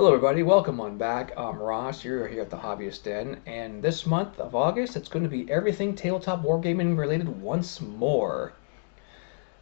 Hello, everybody. Welcome on back. I'm Ross. You're here at the Hobbyist Den, and this month of August, it's going to be everything tabletop wargaming related once more.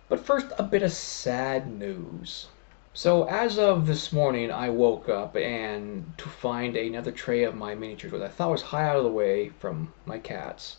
But first, a bit of sad news. So, as of this morning, I woke up and to find another tray of my miniatures, which I thought was high out of the way from my cats,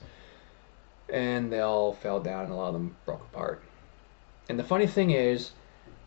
and they all fell down, and a lot of them broke apart. And the funny thing is,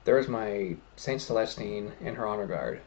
there's my Saint Celestine and her honor guard.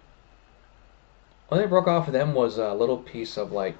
What they broke off of them was a little piece of like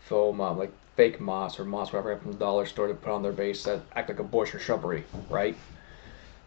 foam, like fake moss or moss whatever from the dollar store to put on their base that act like a bush or shrubbery, right?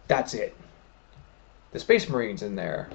That's it. The Space Marines in there,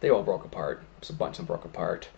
they all broke apart. There's a bunch of them broke apart.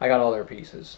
I got all their pieces.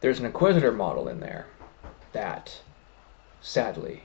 There's an Inquisitor model in there that, sadly,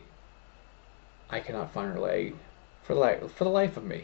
I cannot find her leg for the life of me.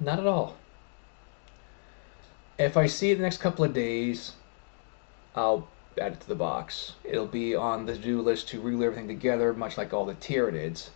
Not at all. If I see it the next couple of days, I'll add it to the box. It'll be on the to-do list to reglue everything together, much like all the Tyranids.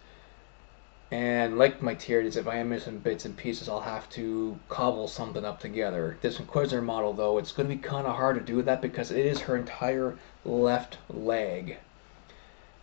And like my Tyranids, if I am missing bits and pieces, I'll have to cobble something up together. This Inquisitor model, though, it's going to be kind of hard to do that because it is her entire left leg.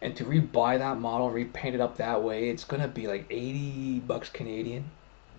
And to rebuy that model, repaint it up that way, it's going to be like 80 bucks Canadian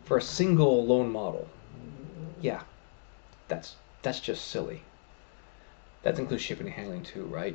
for a single lone model. Yeah, that's just silly. That includes shipping and handling too, right?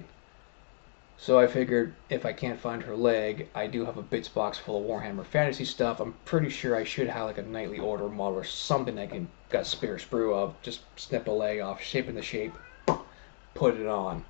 So I figured if I can't find her leg, I do have a bits box full of Warhammer Fantasy stuff. I'm pretty sure I should have like a nightly order model or something I can got a spare sprue of. Just snip a leg off, shape in the shape, put it on,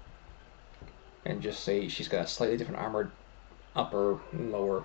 and just say she's got a slightly different armored upper and lower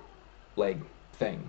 leg thing,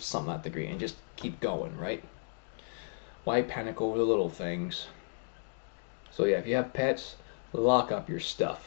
something that degree, and just keep going, right? Why panic over the little things? So yeah, if you have pets, lock up your stuff.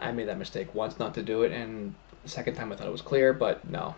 I made that mistake once not to do it, and the second time I thought it was clear, but no,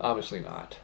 obviously not.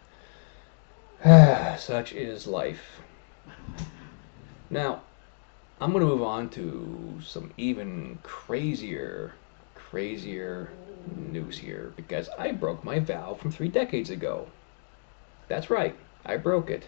Such is life. Now, I'm going to move on to some even crazier news here, because I broke my vow from 3 decades ago. That's right, I broke it.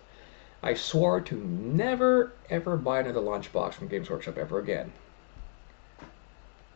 I swore to never ever buy another lunchbox from Games Workshop ever again.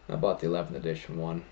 I bought the 11th edition one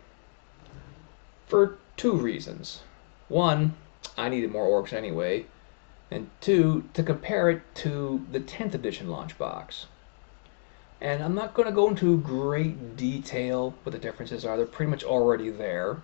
for two reasons. One, I needed more orcs anyway, and two, to compare it to the 10th edition launch box. And I'm not going to go into great detail what the differences are, they're pretty much already there.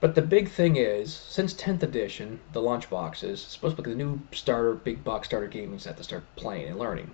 But the big thing is, since 10th edition, the launch boxes, supposed to be the new starter, big box starter gaming set to start playing and learning.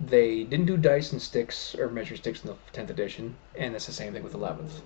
They didn't do dice and sticks or measuring sticks in the 10th edition, and it's the same thing with 11th.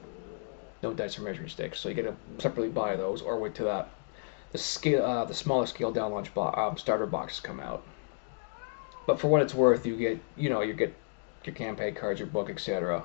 No dice or measuring sticks, so you get to separately buy those or wait till the smaller scale down launch starter boxes come out. But for what it's worth, you get your campaign cards, your book, etc.,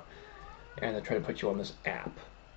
and they try to put you on this app,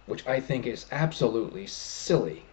which I think is absolutely silly.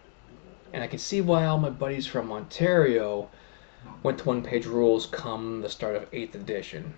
And I can see why all my buddies from Ontario went to one-page rules come the start of 8th edition.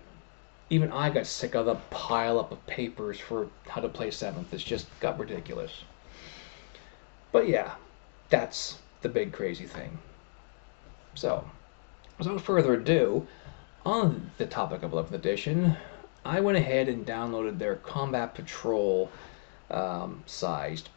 Even I got sick of the pile up of papers for how to play 7th. It's just got ridiculous. But yeah, that's the big crazy thing. So, without further ado, on the topic of 11th edition, I went ahead and downloaded their Combat Patrol sized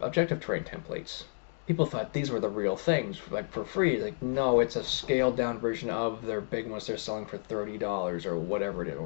objective terrain templates. People thought these were the real things, like for free. Like, no, it's a scaled down version of their big ones they're selling for $30 or whatever it is.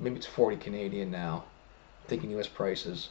Maybe it's 40 Canadian now. I'm thinking US prices.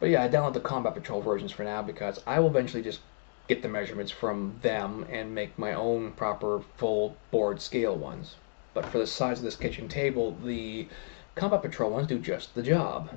But yeah, I downloaded the Combat Patrol versions for now because I will eventually just get the measurements from them and make my own proper full board scale ones. But for the size of this kitchen table, the Combat Patrol ones do just the job.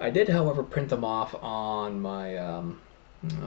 I did, however, print them off on my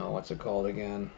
what's it called again?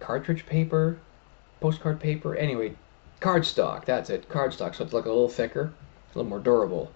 Cartridge paper, postcard paper. Anyway, cardstock. That's it, cardstock. So it's like a little thicker, a little more durable.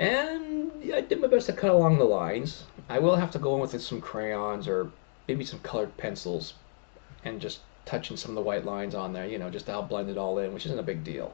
And yeah, I did my best to cut along the lines. I will have to go in with some crayons or maybe some colored pencils and just touching some of the white lines on there, just to help blend it all in, which isn't a big deal.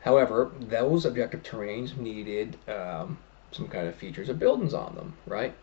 However, those objective terrains needed some kind of features or buildings on them, right?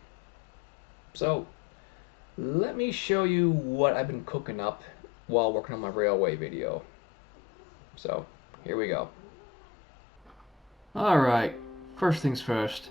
So Let me show you what I've been cooking up while working on my railway video. So, here we go. Alright, first things first.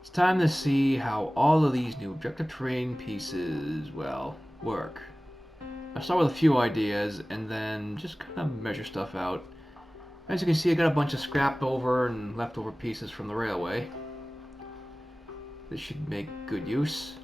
It's time to see how all of these new objective terrain pieces, well, work. I'll start with a few ideas and then just kind of measure stuff out. As you can see, I got a bunch of scrapped over and leftover pieces from the railway. This should make good use.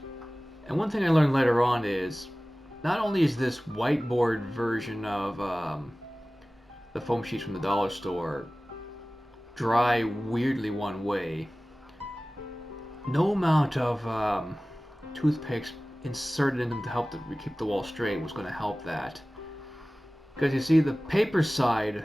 And one thing I learned later on is not only is this whiteboard version of the foam sheets from the dollar store dry weirdly one way, no amount of toothpicks inserted in them to help keep the wall straight was going to help that. Because you see, the paper side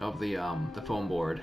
of the foam board,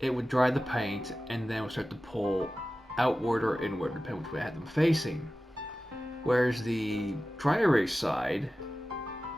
it would dry the paint and then would start to pull outward or inward, depending which way I had them facing. Whereas the dry erase side,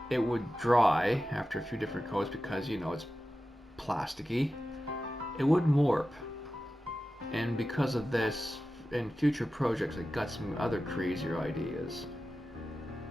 it would dry after a few different coats because, you know, it's plasticky. It wouldn't warp. And because of this, in future projects, I got some other crazier ideas.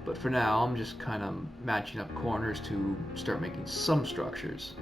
But for now, I'm just kind of matching up corners to start making some structures.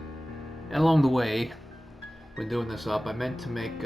And along the way, when doing this up, I meant to make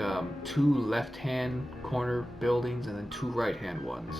2 left-hand corner buildings and then 2 right-hand ones.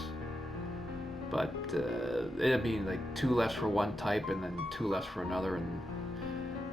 But it ended up being like 2 lefts for one type and then 2 lefts for another, and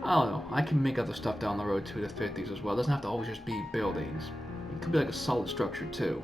I don't know. I can make other stuff down the road too to fit these as well. It doesn't have to always just be buildings. It could be like a solid structure too.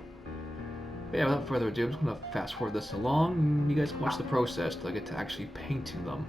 But yeah, without further ado, I'm just gonna fast forward this along, and you guys can watch the process till I get to actually painting them.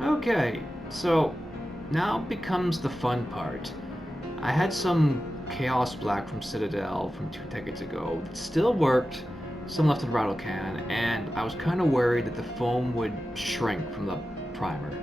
Okay, so now becomes the fun part. I had some Chaos Black from Citadel from 2 decades ago that still worked, some left in the rattle can, and I was kind of worried that the foam would shrink from the primer.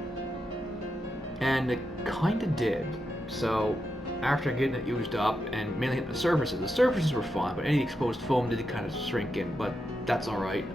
And it kind of did. So after getting it used up and mainly hitting the surfaces were fine, but any exposed foam did kind of shrink in, but that's alright.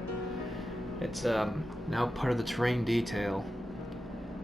It's now part of the terrain detail.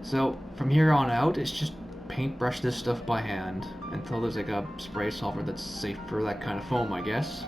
So from here on out, it's just paintbrush this stuff by hand until there's like a spray solver that's safe for that kind of foam, I guess.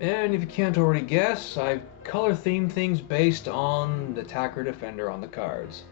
And if you can't already guess, I've color themed things based on the attacker defender on the cards.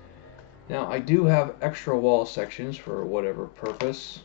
Now, I do have extra wall sections for whatever purpose.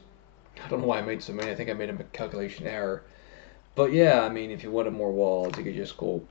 I don't know why I made so many. I think I made a calculation error. But yeah, I mean, if you wanted more walls, you could just go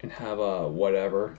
and have a whatever.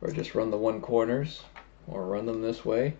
Or just run the one corners. Or run them this way.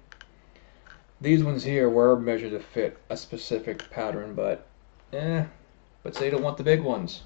These ones here were measured to fit a specific pattern, but but say you don't want the big ones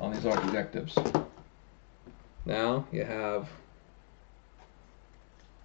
on these objectives. Now you have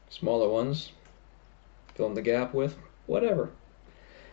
smaller ones, fill in the gap with whatever.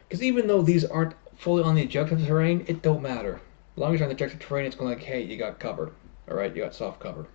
Because even though these aren't fully on the objective terrain, it don't matter. As long as you're on the objective terrain, it's going like, hey, you got cover. Alright, you got soft cover.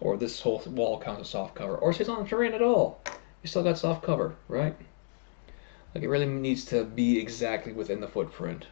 Or this whole wall counts as soft cover. Or if it's on the terrain at all, you still got soft cover, right? Like it really needs to be exactly within the footprint.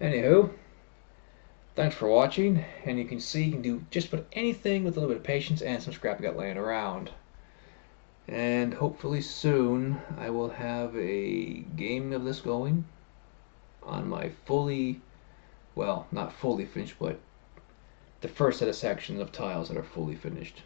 Anywho, thanks for watching, and you can see you can do just about anything with a little bit of patience and some scrap you got laying around. And hopefully soon I will have a game of this going on my fully, well, not fully finished, but the first set of sections of tiles that are fully finished.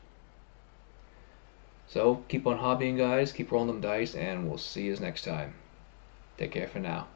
So keep on hobbying, guys, keep rolling them dice, and we'll see you next time. Take care for now.